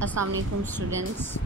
Assalamualaikum students.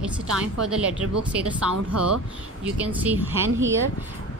It's a time for the letter book. Say the sound her. You can see hen here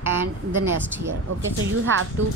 and the nest here. Okay, so you have to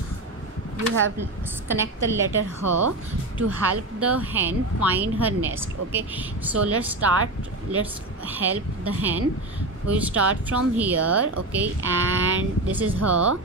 connect the letter her to help the hen find her nest. Okay, so let's help the hen. We'll start from here. Okay, and this is her.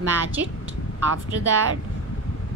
Match it. After that,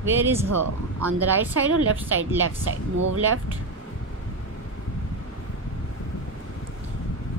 where is her? On the right side or left side? Left side. Move left.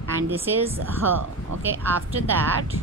And this is her. Okay, after that,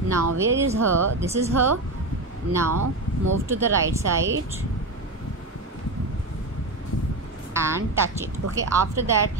now where is her? This is her. Now move to the right side and touch it. Okay, after that,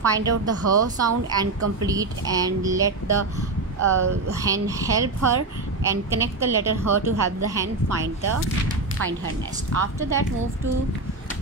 find out the her sound and complete, and let the hen help her and connect the letter her to help the hen find her nest. After that, move to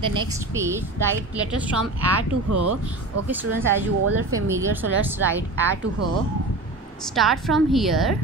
the next page. Write letters from A to her. Okay students, as you all are familiar, so let's write A to her. Start from here.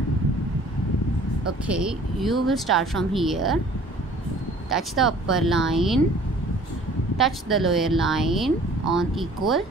Okay, you will start from here. Touch the upper line, touch the lower line on equal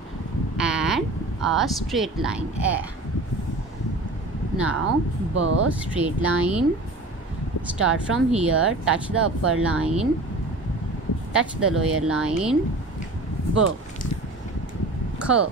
and a straight line. A. Now B, straight line. Start from here, touch the upper line, touch the lower line. B. K.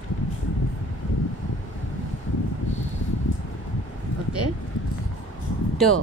Okay. D.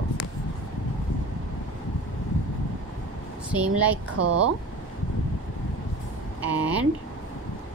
Same like K and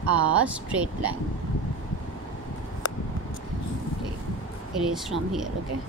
a straight line. Okay, it is from here. Okay.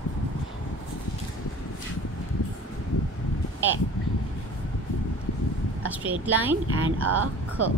A straight line and a curve.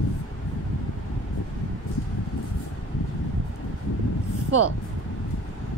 F.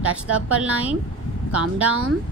Touch the upper line, come down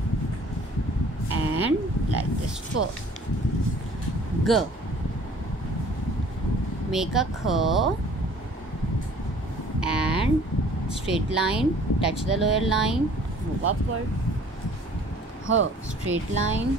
and like this. F. G. Make a curve and straight line, touch the lower line, move upward. H. Straight line,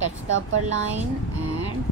touch the upper line, and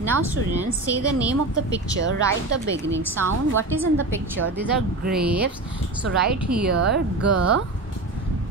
now students, say the name of the picture. Write the beginning sound. What is in the picture? These are grapes, so right here G.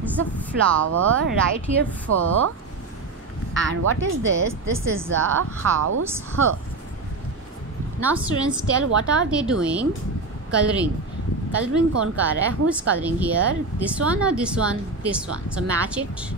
This is a flower. Right here F. And what is this? This is a house. H. Now students, tell what are they doing? Coloring. Coloring kaun kar hai? Who is coloring here? This one or this one? This one. So match it.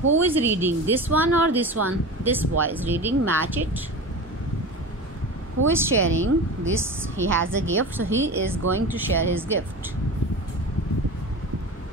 Who is reading? This one or this one? This boy is reading. Match it. Who is sharing? This, he has a gift, so he is going to share his gift.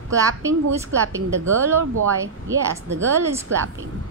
Clapping. Who is clapping? The girl or boy? Yes, the girl is clapping.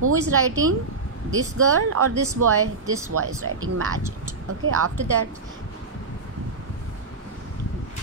Who is writing? This girl or this boy? This boy is writing. Match it. Okay, after that,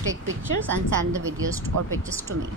take pictures and send the videos or pictures to me.